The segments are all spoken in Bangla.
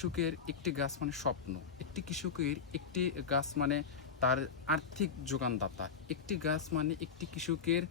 কৃষকের একটি গাছ মানে স্বপ্ন, একটি কৃষকের একটি গাছ মানে তার আর্থিক যোগানদাতা, একটি গাছ মানে একটি কৃষকের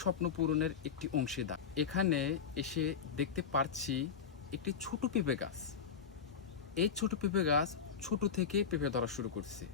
স্বপ্ন পূরণের একটি অংশীদার। এখানে এসে দেখতে পারছি একটি ছোট পেঁপে গাছ। এই ছোট পেঁপে গাছ ছোট থেকে পেঁপে ধরা শুরু করছে।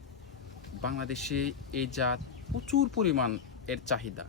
বাংলাদেশে এই জাত প্রচুর পরিমাণ এর চাহিদা।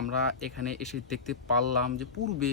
আমরা এখানে এসে দেখতে পারলাম যে পূর্বে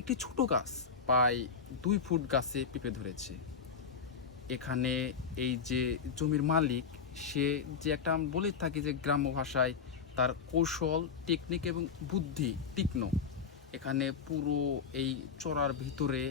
একটি ছোট গাছ প্রায় 2 ফুট গাছে পেঁপে ধরেছে। এখানে এই যে জমির মালিক, সে যে একটা বলে থাকি যে গ্রাম্য ভাষায় তার কৌশল, টেকনিক এবং বুদ্ধি তীক্ষ্ণ। এখানে পুরো এই চড়ার ভিতরে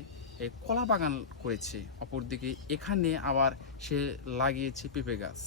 এই কলা বাগান করেছে। অপরদিকে এখানে আবার সে লাগিয়েছে পেঁপে গাছ,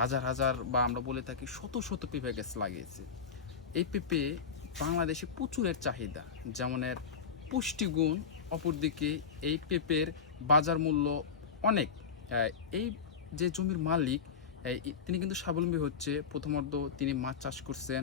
হাজার হাজার বা আমরা বলে থাকি শত শত পেঁপে গাছ লাগিয়েছে। এই পেঁপে বাংলাদেশে প্রচুরের চাহিদা, যেমন এর পুষ্টিগুণ, অপরদিকে এই পেঁপের বাজার মূল্য অনেক। এই যে জমির মালিক, তিনি কিন্তু স্বাবলম্বী হচ্ছে। প্রথমত তিনি মাছ চাষ করছেন,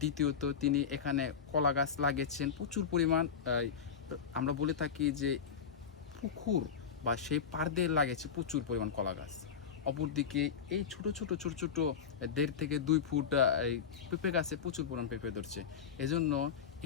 দ্বিতীয়ত তিনি এখানে কলা গাছ লাগিয়েছেন প্রচুর পরিমাণ। আমরা বলে থাকি যে পুকুর বা সেই পাড় দিয়ে লাগিয়েছে প্রচুর পরিমাণ কলা গাছ। অপরদিকে এই ছোট ছোট ছোট ছোট 1.5 থেকে 2 ফুট এই পেঁপে গাছে প্রচুর পরিমাণ পেঁপে ধরছে। এজন্য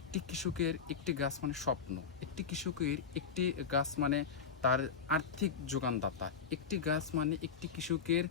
একটি কৃষকের একটি গাছ মানে স্বপ্ন, একটি কৃষকের একটি গাছ মানে তার আর্থিক যোগানদাতা, একটি গাছ মানে একটি কৃষকের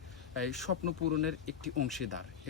স্বপ্ন পূরণের একটি অংশীদার।